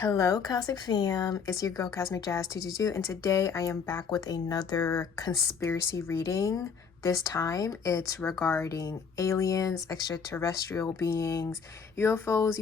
Hello, Cosmic Fam. It's your girl, Cosmic Jazz 222, and today I am back with another conspiracy reading. This time it's regarding aliens, extraterrestrial beings, UFOs,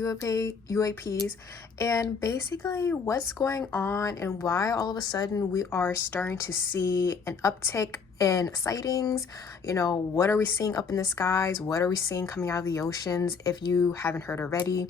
UAPs, and basically what's going on and why all of a sudden we are starting to see an uptick in sightings. What are we seeing up in the skies? What are we seeing coming out of the oceans, if you haven't heard already?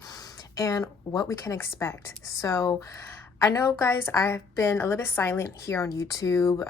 And what we can expect. So I know, guys, I've been a little bit silent here on YouTube.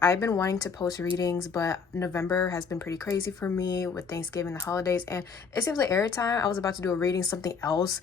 I've been wanting to post readings, but November has been pretty crazy for me with Thanksgiving, the holidays, and it seems like every time I was about to do a reading, something else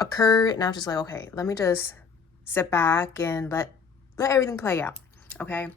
occurred, and I was just like, okay, let me just sit back and let everything play out, okay?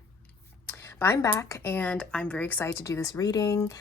But I'm back, and I'm very excited to do this reading.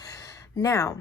Now,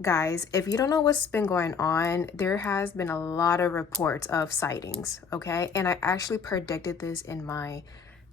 guys, if you don't know what's been going on, there has been a lot of reports of sightings, okay? And I actually predicted this in my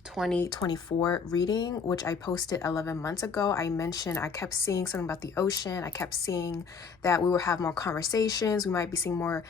2024 reading, which I posted 11 months ago. I mentioned I kept seeing something about the ocean. I kept seeing that we will have more conversations. We might be seeing more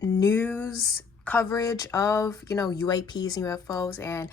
news coverage of, UAPs and UFOs. And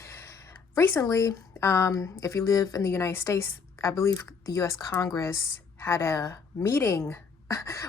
recently, if you live in the United States, I believe the US Congress had a meeting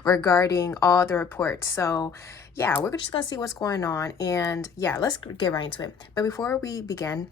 regarding all the reports. So yeah, we're just gonna see what's going on, and yeah, let's get right into it. But before we begin,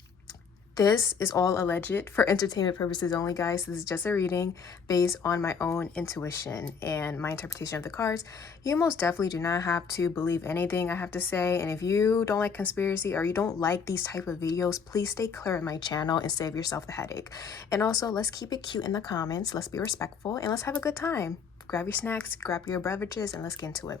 this is all alleged for entertainment purposes only, guys. This is just a reading based on my own intuition and my interpretation of the cards. You most definitely do not have to believe anything I have to say. And if you don't like conspiracy or you don't like these type of videos, please stay clear of my channel and save yourself the headache. And also, let's keep it cute in the comments. Let's be respectful and let's have a good time. Grab your snacks, grab your beverages, and let's get into it.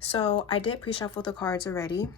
So I did pre-shuffle the cards already.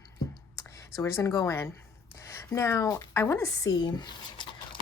So we're just gonna go in. Now, I want to see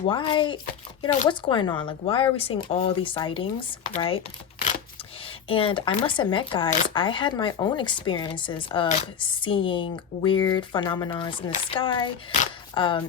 why, what's going on? Like, why are we seeing all these sightings, right? And I must admit, guys, I had my own experiences of seeing weird phenomenons in the sky.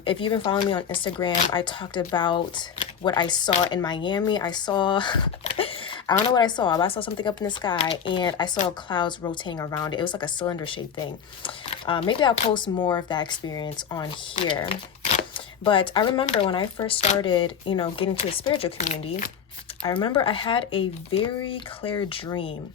If you've been following me on Instagram, I talked about what I saw in Miami. I saw, I don't know what I saw, but I saw something up in the sky, and I saw clouds rotating around it. It was like a cylinder-shaped thing. Maybe I'll post more of that experience on here. But I remember when I first started, getting to the spiritual community, I remember I had a very clear dream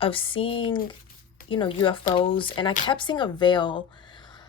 of seeing, UFOs, and I kept seeing a veil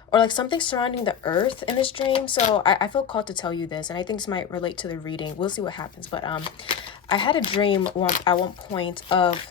or like something surrounding the earth in this dream. So I feel called to tell you this, and I think this might relate to the reading. We'll see what happens. But I had a dream at one point of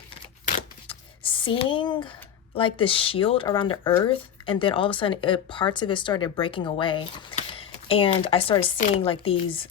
seeing like this shield around the earth, and then all of a sudden parts of it started breaking away, and I started seeing like these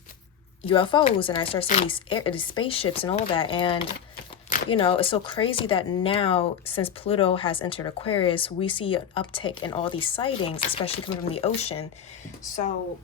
UFOs, and I started seeing these spaceships and all that. And it's so crazy that now, since Pluto has entered Aquarius, we see an uptick in all these sightings, especially coming from the ocean. So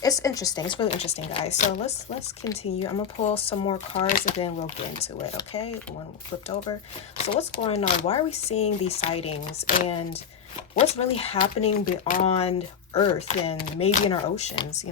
it's interesting. It's really interesting, guys. So let's continue. I'm gonna pull some more cards and then we'll get into it. Okay, one flipped over. So what's going on? Why are we seeing these sightings, and what's really happening beyond Earth and maybe in our oceans?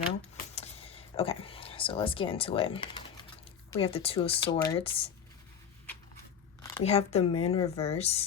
Okay, so let's get into it. We have the Two of Swords. We have the Moon reverse.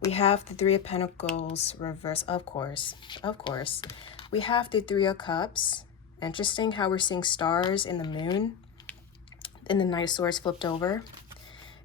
We have the Three of Pentacles reverse, of course. We have the Three of Cups. Interesting how we're seeing stars in the moon. And the Knight of Swords flipped over.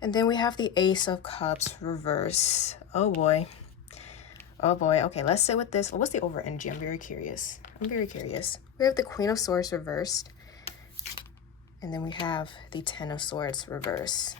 And then we have the Ace of Cups reverse. Oh boy. Okay, let's sit with this. What's the over energy? I'm very curious. We have the Queen of Swords reversed. And then we have the Ten of Swords reverse.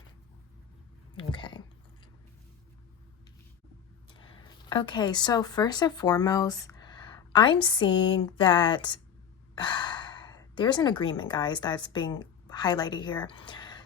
Okay, so first and foremost, I'm seeing that there's an agreement, guys, that's being highlighted here.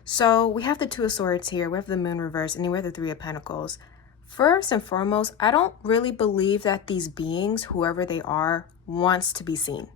So we have the Two of Swords here, we have the Moon reverse, and then we have the Three of Pentacles. First and foremost, I don't really believe that these beings, whoever they are, wants to be seen.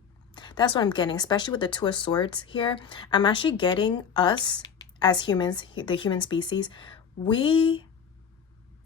That's what I'm getting, especially with the Two of Swords here. I'm actually getting us as humans, the human species, we,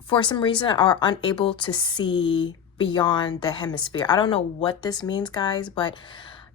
for some reason, are unable to see beyond the hemisphere. I don't know what this means, guys, but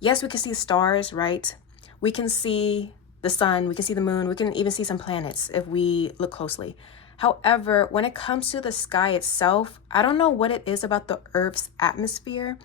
yes, we can see stars, right? We can see the sun, we can see the moon, we can even see some planets if we look closely. However, when it comes to the sky itself, I don't know what it is about the Earth's atmosphere.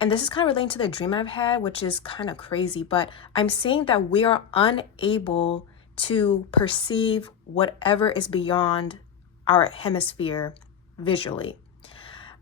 And this is kind of relating to the dream I've had, which is kind of crazy, but I'm seeing that we are unable to perceive whatever is beyond our hemisphere visually.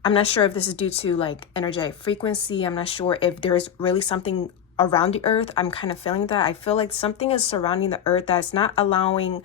I'm not sure if this is due to like energetic frequency. I'm not sure if there is really something around the earth. I'm kind of feeling that. I feel like something is surrounding the earth that's not allowing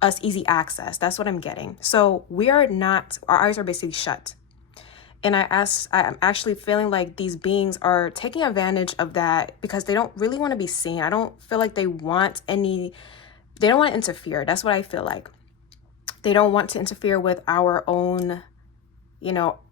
us easy access. That's what I'm getting. So we are not, our eyes are basically shut. And I'm actually feeling like these beings are taking advantage of that because they don't really want to be seen. I don't feel like they don't want to interfere. That's what I feel like. They don't want to interfere with our own,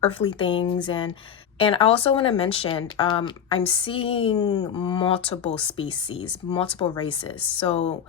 earthly things. And I also want to mention, I'm seeing multiple species, multiple races. So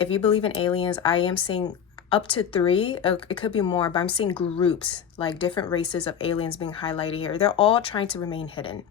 if you believe in aliens, I am seeing up to 3. It could be more, but I'm seeing groups, like different races of aliens being highlighted here. They're all trying to remain hidden.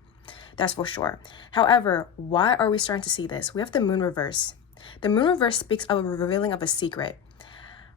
That's for sure. However, why are we starting to see this? We have the moon reverse. The moon reverse speaks of a revealing of a secret.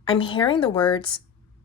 I'm hearing the words,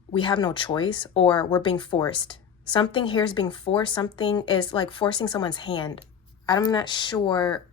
we have no choice, or we're being forced. Something here is being forced. Something is like forcing someone's hand. I'm not sure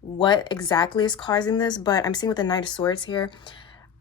what exactly is causing this, but I'm seeing with the Knight of Swords here.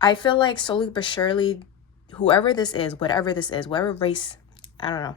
I feel like slowly but surely, whoever this is, whatever this is, whatever race, I don't know,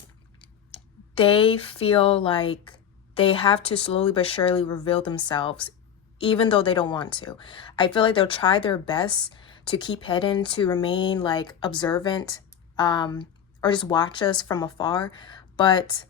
they feel like they have to slowly but surely reveal themselves, even though they don't want to. I feel like they'll try their best to keep hidden, to remain like observant, or just watch us from afar. But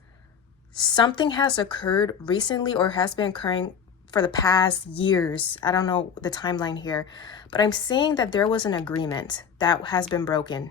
something has occurred recently or has been occurring for the past years. I don't know the timeline here, but I'm seeing that there was an agreement that has been broken.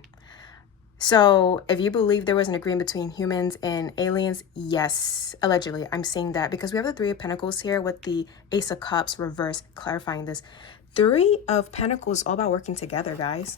So if you believe there was an agreement between humans and aliens, yes, allegedly, I'm seeing that because we have the 3 of Pentacles here with the Ace of Cups reverse, clarifying this. 3 of Pentacles all about working together, guys.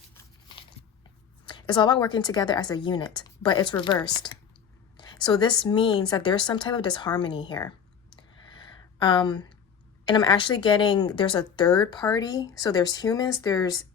It's all about working together as a unit, but it's reversed. So this means that there's some type of disharmony here. And I'm actually getting, there's a third party. So there's humans, there's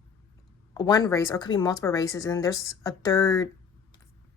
one race, or it could be multiple races, and there's a third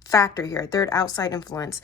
factor here, a third outside influence.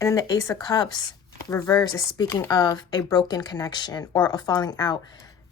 And then the Ace of Cups reverse is speaking of a broken connection or a falling out.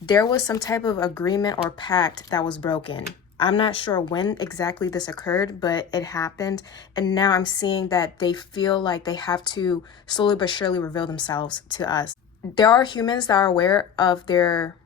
There was some type of agreement or pact that was broken. I'm not sure when exactly this occurred, but it happened. And now I'm seeing that they feel like they have to slowly but surely reveal themselves to us. There are humans that are aware of their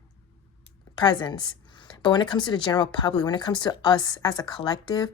presence. But when it comes to the general public, when it comes to us as a collective,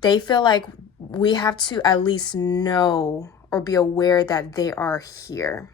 they feel like we have to at least know or be aware that they are here.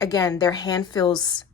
Again, their hand feels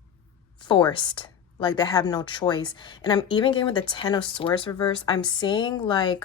forced, like they have no choice. And I'm even getting with the 10 of Swords reverse, I'm seeing like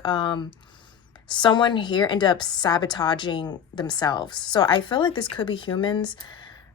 someone here ended up sabotaging themselves. So I feel like this could be humans,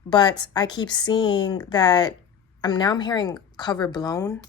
but I keep seeing that I'm hearing cover blown.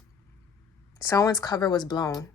Someone's cover was blown.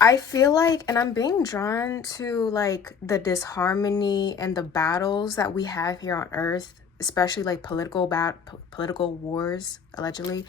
I feel like, and I'm being drawn to like the disharmony and the battles that we have here on Earth, especially like political wars, allegedly,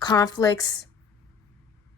conflicts,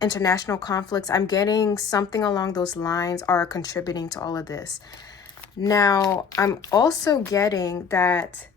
international conflicts. I'm getting something along those lines are contributing to all of this. Now, I'm also getting that.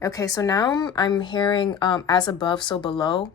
Okay, so now I'm hearing as above, so below.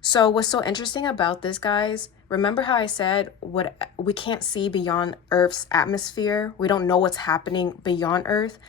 So what's so interesting about this, guys, remember how I said what we can't see beyond Earth's atmosphere? We don't know what's happening beyond Earth.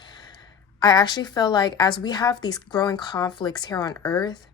I actually feel like as we have these growing conflicts here on Earth,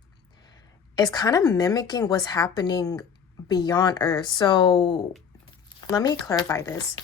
it's kind of mimicking what's happening beyond Earth. So let me clarify this.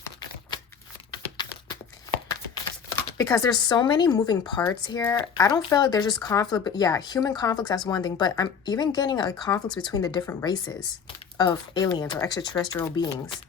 Because there's so many moving parts here. I don't feel like there's just conflict, but yeah, human conflicts, that's one thing, but I'm even getting like conflicts between the different races of aliens or extraterrestrial beings.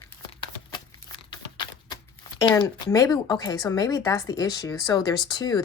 And maybe, okay, so maybe that's the issue. So there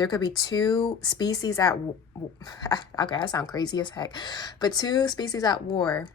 could be 2 species at, okay, that sounds crazy as heck, but 2 species at war.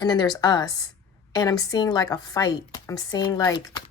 And then there's us. And I'm seeing like a fight. I'm seeing like,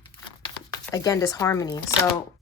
again, disharmony. So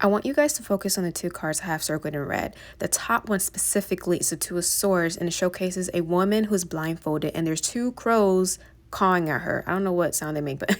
I want you guys to focus on the two cards I have circled in red. The top one specifically is the Two of Swords, and it showcases a woman who's blindfolded, and there's two crows cawing at her. I don't know what sound they make, but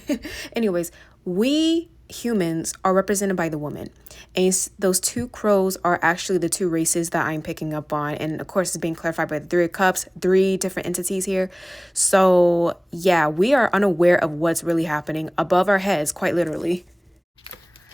anyways, we humans are represented by the woman. And those two crows are actually the two races that I'm picking up on. And of course, it's being clarified by the Three of Cups, three different entities here. So yeah, we are unaware of what's really happening above our heads, quite literally.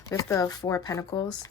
With the Four of Pentacles.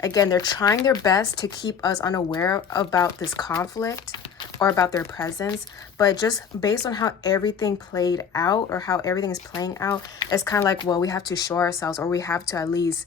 Again, they're trying their best to keep us unaware about this conflict or about their presence, but just based on how everything played out or how everything is playing out, it's kind of like, well, we have to show ourselves, or we have to at least,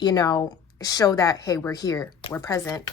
you know, show that, hey, we're here, we're present,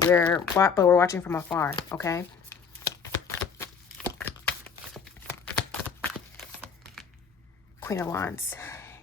but we're watching from afar, okay? Queen of Wands.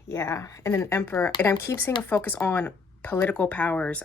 Yeah, and then Emperor, and I keep seeing a focus on political powers,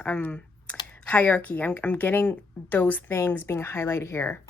hierarchy. I'm getting those things being highlighted here.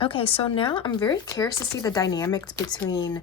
Okay, so now I'm very curious to see the dynamics between,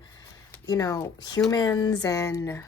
you know, humans and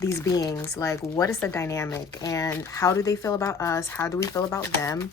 these beings. Like, what is the dynamic and how do they feel about us? How do we feel about them?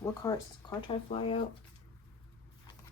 What card try to fly out?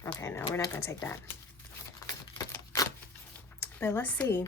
Okay, no, we're not gonna take that. But let's see.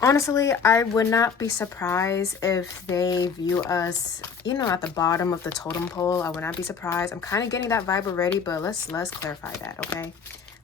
Honestly, I would not be surprised if they view us, you know, at the bottom of the totem pole. I would not be surprised. I'm kind of getting that vibe already, but let's clarify that, okay?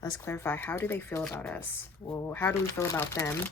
Let's clarify. How do they feel about us? Well, how do we feel about them?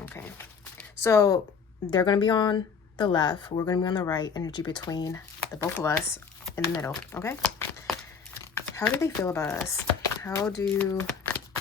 Okay. So they're going to be on the left. We're going to be on the right. Energy between the both of us in the middle, okay? How do they feel about us? How do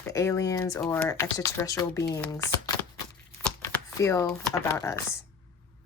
the aliens or extraterrestrial beings feel about us?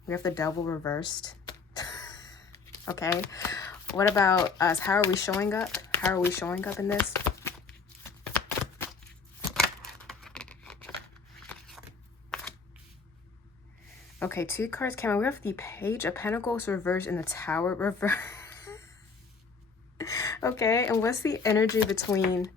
We have the Devil reversed. Okay. What about us? How are we showing up? How are we showing up in this? Okay, two cards came out. We have the Page of Pentacles reversed and the Tower reversed. Okay, and what's the energy between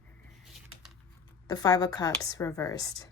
the Five of Cups reversed?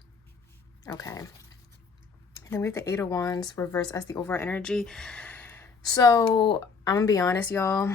Okay. And then we have the Eight of Wands reversed as the overall energy. So I'm gonna be honest, y'all.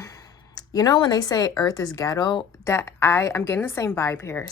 You know when they say Earth is ghetto, that I'm getting the same vibe here.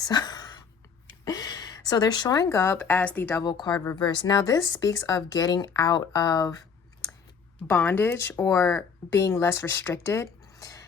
So they're showing up as the Devil card reversed. Now this speaks of getting out of bondage or being less restricted.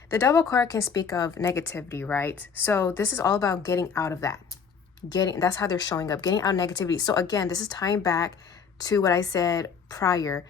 The Devil card can speak of negativity, right? So this is all about getting out of that. That's how they're showing up, getting out of negativity. So again, this is tying back to what I said prior.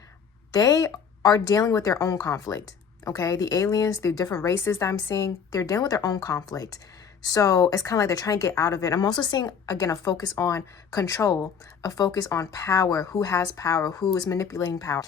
They are dealing with their own conflict, okay? The aliens, the different races that I'm seeing, they're dealing with their own conflict. So it's kind of like they're trying to get out of it. I'm also seeing, again, a focus on control, a focus on power, who has power, who is manipulating power.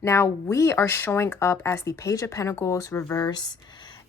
Now we are showing up as the Page of Pentacles reverse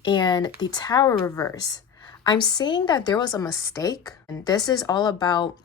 and the Tower reverse. I'm seeing that there was a mistake, and this is all about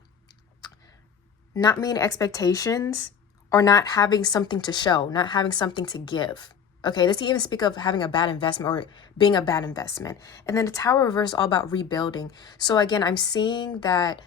not meeting expectations or not having something to show, not having something to give. Okay, this even speak of having a bad investment or being a bad investment. And then the Tower reverse is all about rebuilding. So again, I'm seeing that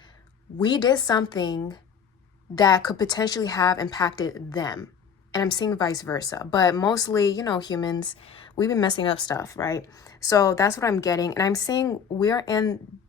we did something that could potentially have impacted them. And I'm seeing vice versa. But mostly, you know, humans, we've been messing up stuff, right? So that's what I'm getting. And I'm seeing we're in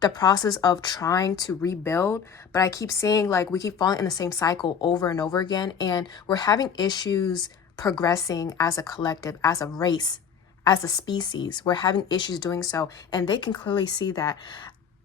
the process of trying to rebuild, but I keep seeing like we keep falling in the same cycle over and over again, and we're having issues progressing as a collective, as a race, as a species. We're having issues doing so, and they can clearly see that.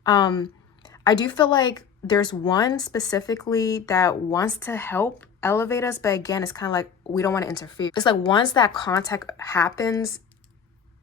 I do feel like there's one specifically that wants to help elevate us, but again, it's kind of like we don't want to interfere. It's like once that contact happens,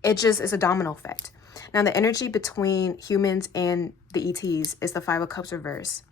it just is a domino effect. Now, the energy between humans and the ETs is the Five of Cups reverse.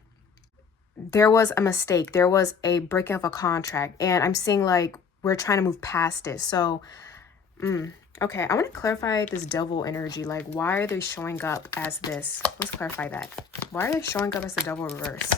There was a mistake. There was a breaking of a contract. And I'm seeing like we're trying to move past it. So, okay, I want to clarify this Devil energy. Like, why are they showing up as this? Let's clarify that. Why are they showing up as the Devil reverse?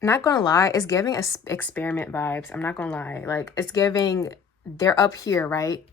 Not gonna lie, it's giving us experiment vibes. I'm not gonna lie. Like, it's giving, they're up here, right?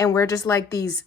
And we're just like these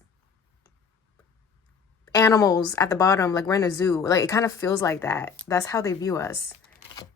animals at the bottom, like we're in a zoo. Like, it kind of feels like that. That's how they view us.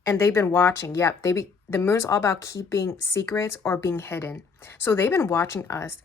And they've been watching. Yep, the moon's all about keeping secrets or being hidden. So they've been watching us.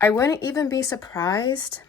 I wouldn't even be surprised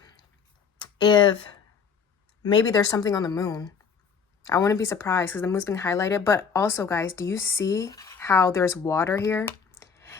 if maybe there's something on the moon. I wouldn't be surprised because the moon's being highlighted. But also, guys, do you see how there's water here?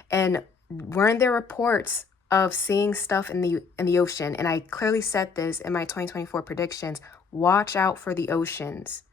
And weren't there reports of seeing stuff in the ocean? And I clearly said this in my 2024 predictions. Watch out for the oceans.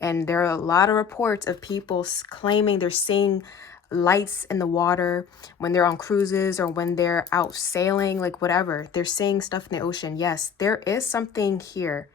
And there are a lot of reports of people claiming they're seeing lights in the water when they're on cruises or when they're out sailing, like whatever. They're seeing stuff in the ocean. Yes, there is something here.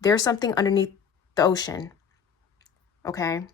There's something underneath the ocean. Okay?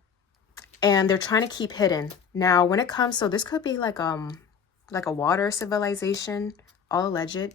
And they're trying to keep hidden. Now, when it comes, so this could be like a water civilization, all alleged. And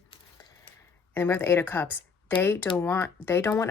then we have the Eight of Cups. They don't want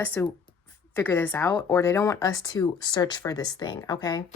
us to figure this out, or they don't want us to search for this thing, okay?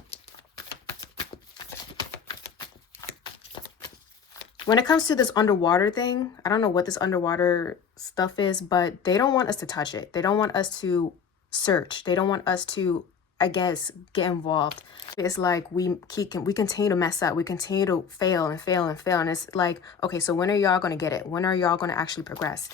When it comes to this underwater thing, I don't know what this underwater stuff is, but they don't want us to touch it. They don't want us to search. They don't want us to, I guess, get involved. It's like we continue to mess up. We continue to fail and fail and fail. And it's like, okay, so when are y'all going to get it? When are y'all going to actually progress?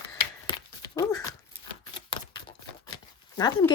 Ooh. Now I'm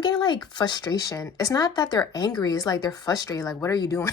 getting like frustration. It's not that they're angry. It's like they're frustrated. Like, what are you doing?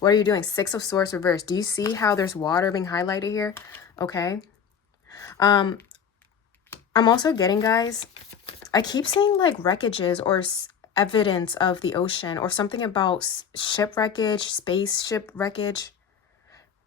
What are you doing? Six of Swords reversed. Do you see how there's water being highlighted here? Okay. I'm also getting, guys, I keep seeing like wreckages or evidence of the ocean or something about ship wreckage, spaceship wreckage.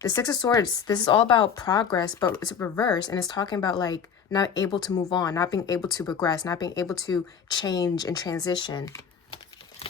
The Six of Swords, this is all about progress, but it's reversed, and it's talking about like not able to move on, not being able to progress, not being able to change and transition.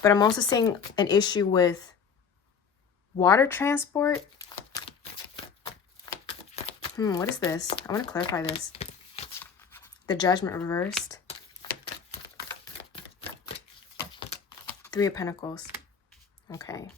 But I'm also seeing an issue with water transport. What is this? I want to clarify this. The Judgment reversed. Three of Pentacles. Okay.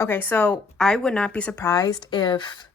Okay, so I would not be surprised if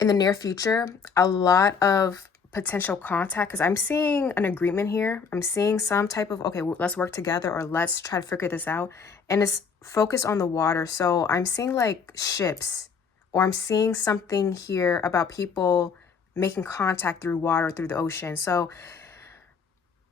in the near future, a lot of potential contact, because I'm seeing an agreement here. I'm seeing some type of, okay, let's work together, or let's try to figure this out. And it's focused on the water. So I'm seeing like ships, or I'm seeing something here about people making contact through water, through the ocean. So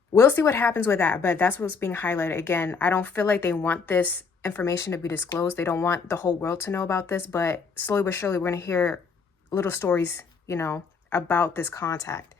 we'll see what happens with that. But that's what's being highlighted. Again, I don't feel like they want this information to be disclosed. They don't want the whole world to know about this. But slowly but surely, we're going to hear little stories, you know, about this contact.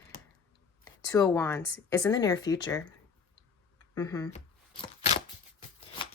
Two of Wands. It's in the near future.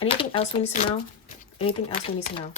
Anything else we need to know? Anything else we need to know?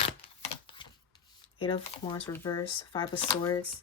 Eight of Wands reverse. Five of Swords.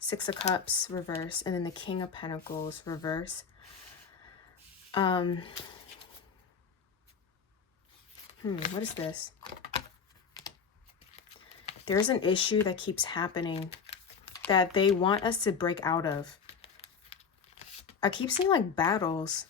Six of Cups reverse. And then the King of Pentacles reverse. What is this? There's an issue that keeps happening that they want us to break out of. I keep seeing like battles.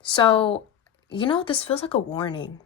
So, you know, this feels like a warning.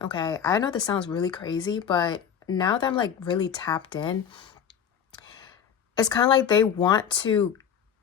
Okay, I know this sounds really crazy, but now that I'm like really tapped in, it's kind of like they want to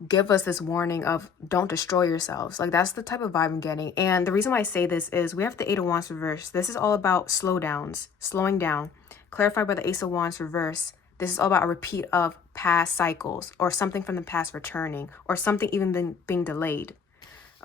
give us this warning of don't destroy yourselves. Like, that's the type of vibe I'm getting. And the reason why I say this is we have the Eight of Wands reverse. This is all about slowdowns, slowing down. Clarified by the Ace of Wands reverse. This is all about a repeat of past cycles, or something from the past returning, or something even being delayed.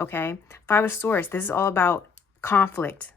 Okay. Five of Swords. This is all about conflict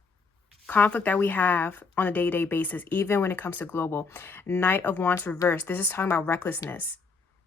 that we have on a day-to-day basis, even when it comes to global. Knight of Wands reverse. This is talking about recklessness.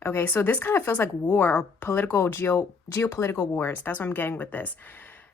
Okay, so this kind of feels like war or political, geopolitical wars. That's what I'm getting with this.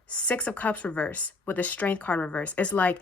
Six of Cups reverse with the Strength card reverse. It's like,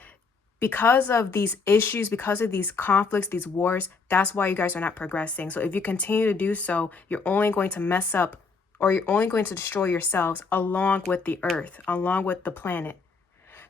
because of these issues, because of these conflicts, these wars, that's why you guys are not progressing. So if you continue to do so, you're only going to mess up, or you're only going to destroy yourselves along with the earth, along with the planet.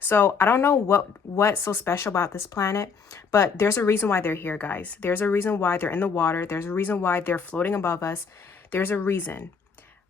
So I don't know what's so special about this planet, but there's a reason why they're here, guys. There's a reason why they're in the water. There's a reason why they're floating above us. There's a reason.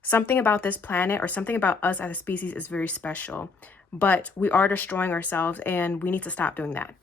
Something about this planet, or something about us as a species, is very special. but we are destroying ourselves, and we need to stop doing that.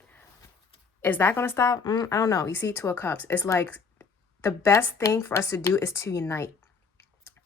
Is that going to stop? I don't know. You see, Two of Cups. It's like the best thing for us to do is to unite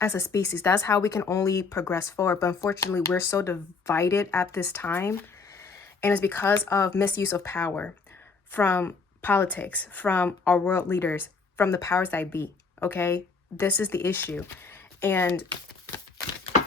as a species. That's how we can only progress forward. But unfortunately, we're so divided at this time. And it's because of misuse of power from politics, from our world leaders, from the powers that be. Okay? This is the issue. And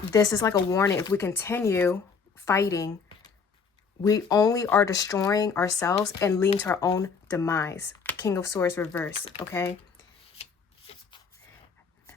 this is like a warning. If we continue fighting, we only are destroying ourselves and leading to our own demise. King of Swords reverse, okay?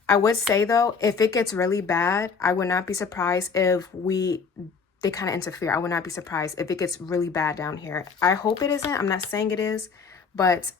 I would say, though, if it gets really bad, I would not be surprised if they kind of interfere. I would not be surprised if it gets really bad down here. I hope it isn't. I'm not saying it is, but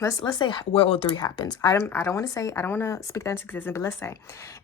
let's say World War III happens. I don't want to say, I don't want to speak that into existence, but let's say.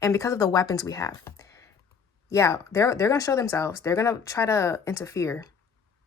And because of the weapons we have, yeah, they're going to show themselves. They're going to try to interfere.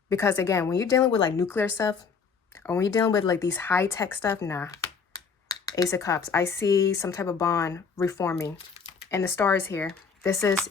Because again, when you're dealing with like nuclear stuff, or when you're dealing with like these high-tech stuff, nah. Ace of Cups. I see some type of bond reforming. And the stars here. This is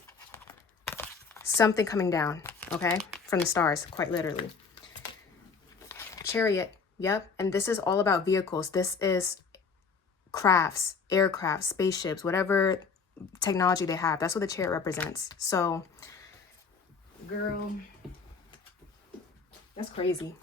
something coming down, okay? From the stars, quite literally. Chariot. Yep. And this is all about vehicles. This is crafts, aircraft, spaceships, whatever technology they have. That's what the chariot represents. So, girl, that's crazy.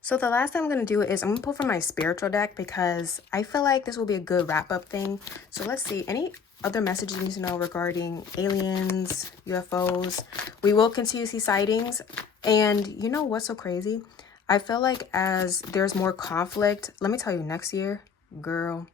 So the last thing I'm going to do is I'm going to pull from my spiritual deck because I feel like this will be a good wrap-up thing. So let's see. Any other messages you need to know regarding aliens, UFOs? We will continue to see sightings. And you know what's so crazy? I feel like as there's more conflict, let me tell you, next year, girl,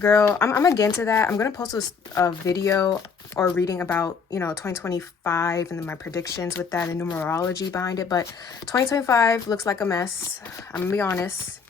I'm gonna get into that. I'm gonna post a video or reading about 2025 and then my predictions with that and numerology behind it. But 2025 looks like a mess, I'm gonna be honest.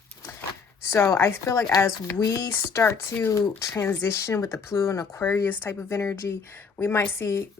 So I feel like as we start to transition with the Pluto and Aquarius type of energy, we might see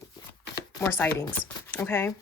more sightings. Okay,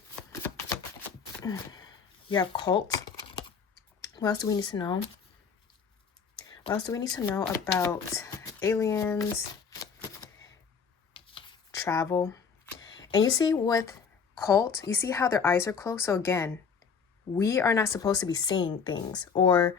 you have cult. What else do we need to know? What else do we need to know about aliens, travel? And you see with cult, you see how their eyes are closed? So again, we are not supposed to be seeing things, or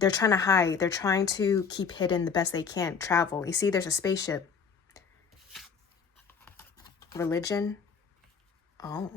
they're trying to hide. They're trying to keep hidden the best they can. Travel. You see there's a spaceship. Religion. Oh,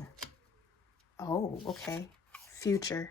okay. Future.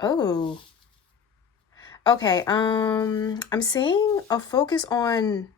Oh, okay. I'm seeing a focus on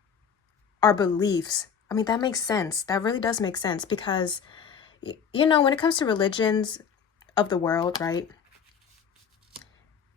our beliefs. I mean, that makes sense. That really does make sense because, when it comes to religions of the world, right?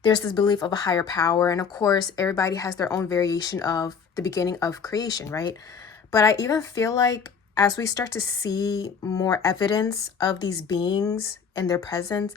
There's this belief of a higher power. And of course, everybody has their own variation of the beginning of creation, right? But I even feel like as we start to see more evidence of these beings and their presence,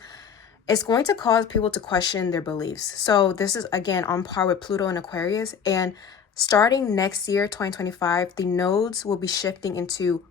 it's going to cause people to question their beliefs. So this is, again, on par with Pluto and Aquarius. And starting next year, 2025, the nodes will be shifting into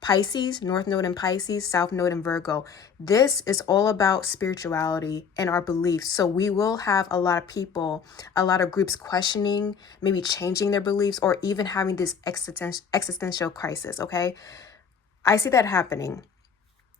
Pisces, North Node in Pisces, South Node in Virgo. This is all about spirituality and our beliefs. So we will have a lot of people, a lot of groups questioning, maybe changing their beliefs, or even having this existential crisis, okay? I see that happening.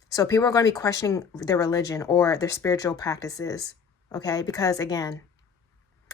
So people are going to be questioning their religion or their spiritual practices, okay? Because again,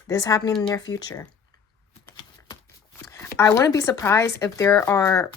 this is happening in the near future. I wouldn't be surprised if there are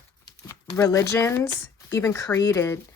religions even created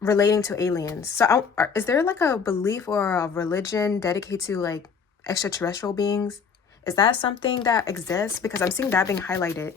relating to aliens. So is there like a belief or a religion dedicated to like extraterrestrial beings? Is that something that exists? Because I'm seeing that being highlighted.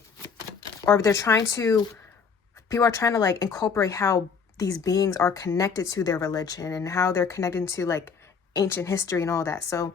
Or people are trying to like incorporate how these beings are connected to their religion and how they're connected to like ancient history and all that. So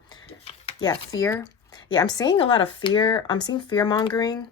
yeah, fear. Yeah, I'm seeing a lot of fear. I'm seeing fear mongering.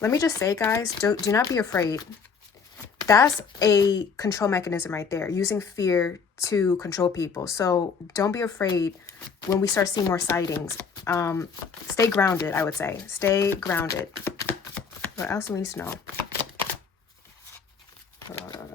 Let me just say, guys, do not be afraid. That's a control mechanism right there, using fear to control people. So don't be afraid when we start seeing more sightings. Stay grounded, I would say. Stay grounded. What else do we need to know? Hold on.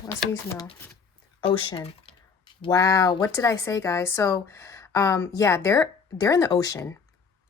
What else do we need to know? Ocean. Wow, what did I say, guys? So, yeah, they're in the ocean.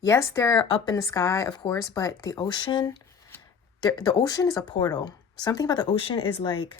Yes, they're up in the sky, of course, but the ocean, the ocean is a portal. Something about the ocean is like,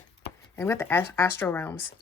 and we have the astral realms.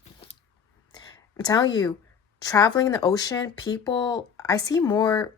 I'm telling you, traveling in the ocean, people, I see more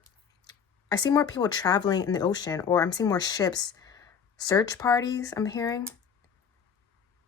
people traveling in the ocean, or I'm seeing more ships, search parties, I'm hearing.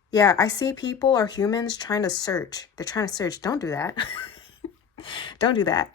Yeah, I see people or humans trying to search. They're trying to search. Don't do that. Don't do that.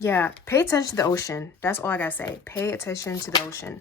Yeah, pay attention to the ocean. That's all I gotta say. Pay attention to the ocean.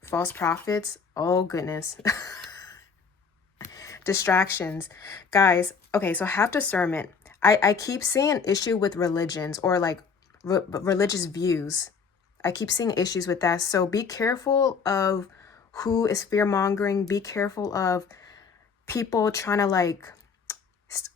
False prophets. Oh, goodness. Distractions. Guys, okay, so have discernment. I keep seeing an issue with religions or like religious views. I keep seeing issues with that. So be careful of who is fear-mongering. Be careful of people trying to like,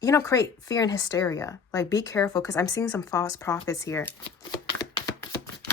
you know, create fear and hysteria. Like, be careful, because I'm seeing some false prophets here.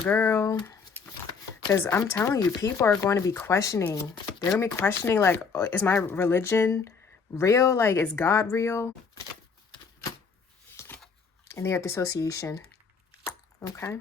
Girl, because I'm telling you, people are going to be questioning. They're going to be questioning, like, oh, is my religion real? Like, is God real? And they have dissociation. Okay.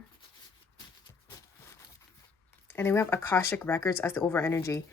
And then we have Akashic Records as the over energy.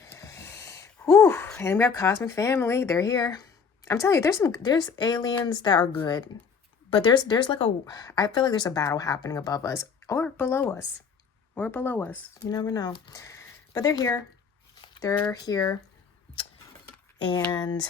Whew. And we have Cosmic Family. They're here. I'm telling you, there's aliens that are good. But there's like I feel like there's a battle happening above us or below us. Or below us. You never know. But they're here. They're here. And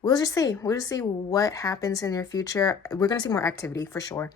we'll just see. We'll just see what happens in their future. We're going to see more activity for sure.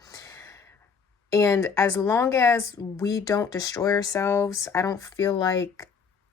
And as long as we don't destroy ourselves, I don't feel like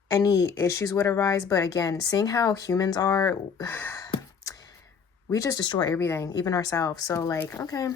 any issues would arise. But again, seeing how humans are, we just destroy everything, even ourselves. So like, okay.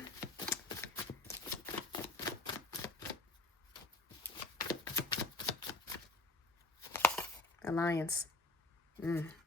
Alliance.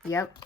Yep.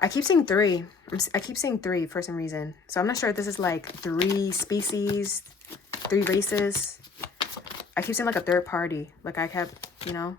I keep seeing 3. I keep seeing 3 for some reason. So I'm not sure if this is like 3 species, 3 races. I keep seeing like a third party. Like I kept, you know,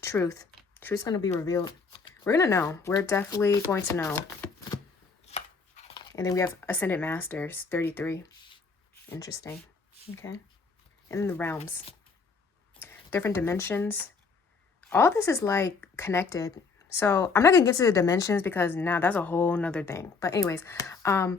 truth. Truth's going to be revealed. We're going to know. We're definitely going to know. And then we have Ascended Masters, 33. Interesting. Okay. And then the realms. Different dimensions. All this is like connected. So I'm not going to get to the dimensions because now that's a whole nother thing. But anyways, I'm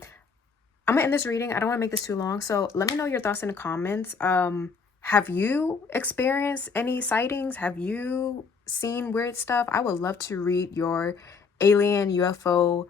going to end this reading. I don't want to make this too long. So let me know your thoughts in the comments. Have you experienced any sightings? Have you seen weird stuff? I would love to read your alien UFO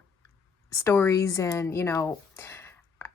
stories and, you know,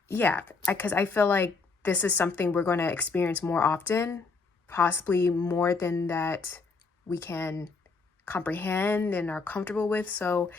yeah, because I feel like this is something we're going to experience more often, possibly more than that we can comprehend and are comfortable with. So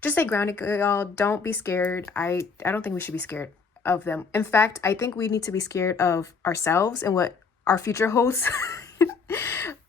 just stay grounded, y'all. Don't be scared. I don't think we should be scared of them. In fact, I think we need to be scared of ourselves and what our future holds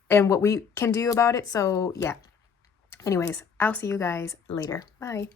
and what we can do about it. So yeah. Anyways, I'll see you guys later. Bye.